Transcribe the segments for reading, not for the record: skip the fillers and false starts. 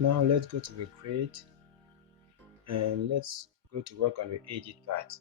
Now let's go to the create and let's go to work on the edit part.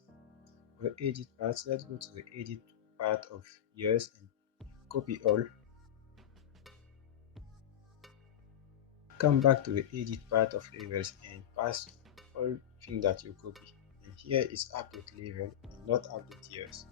For edit part, let's go to the edit part of years and copy all. Come back to the edit part of labels and pass all things that you copy. And here is update label and not update years.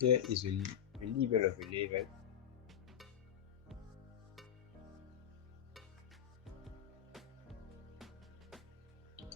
Here is the label of the label.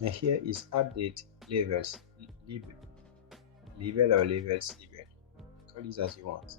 And here is update labels, label or labels label. Call it as you want.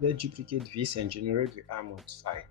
Let's duplicate this and generate the amount file.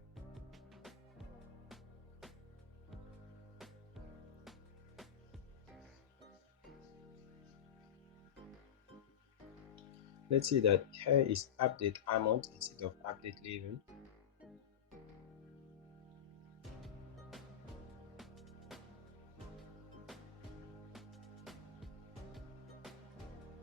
Let's see that here is update amount instead of update label.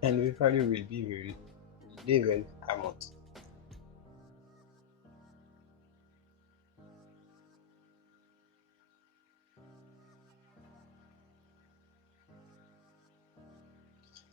And the value will be the label amount.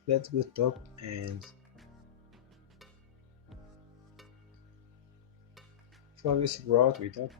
Let's go top and for this route we don't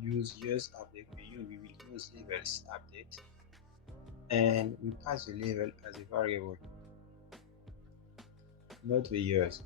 use years update, we will use labels update and we pass the label as a variable, not the years.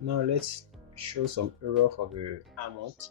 Now let's show some error for the amount.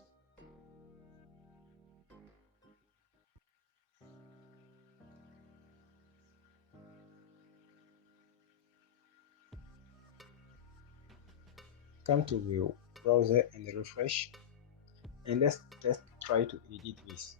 Come to the browser and refresh, and let's try to edit this.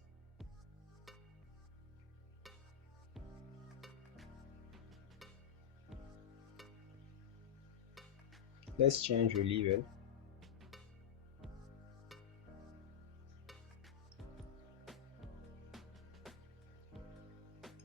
Let's change the label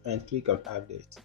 and click on update.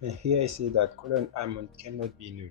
And here I say that column amount cannot be null.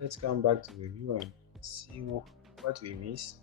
Let's come back to the view and see what we miss.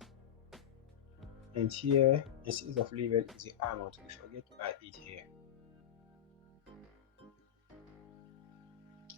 And here, instead of label is the amount, we forget to add it here.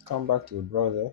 Come back to the browser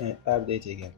and update again.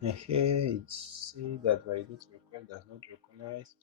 And here it says that validate request does not recognize.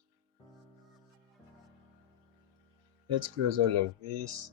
Let's close all of this,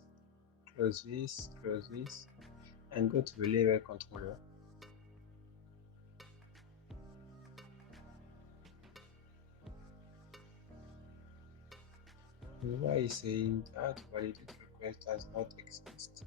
close this, and go to the label controller. And why is saying that validate request does not exist?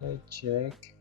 Let's check.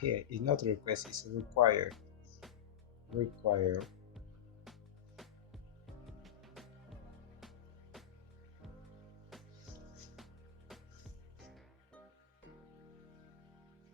Here is not request, it's required.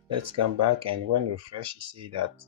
Let's come back, and when refresh you see that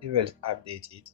label is updated.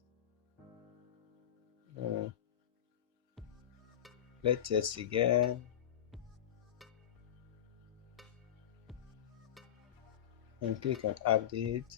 Let's test again and click on update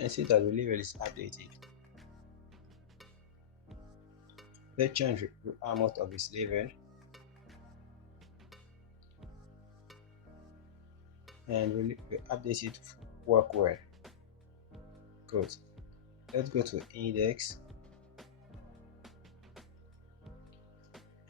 and see that the label is updated. Let's change the amount of this label and we update it to work well. Good. Let's go to index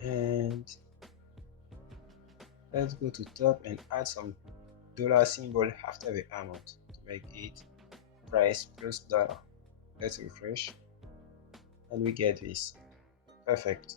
and let's go to top and add some dollar symbol after the amount to make it price plus dollar. Let's refresh and we get this. Perfect.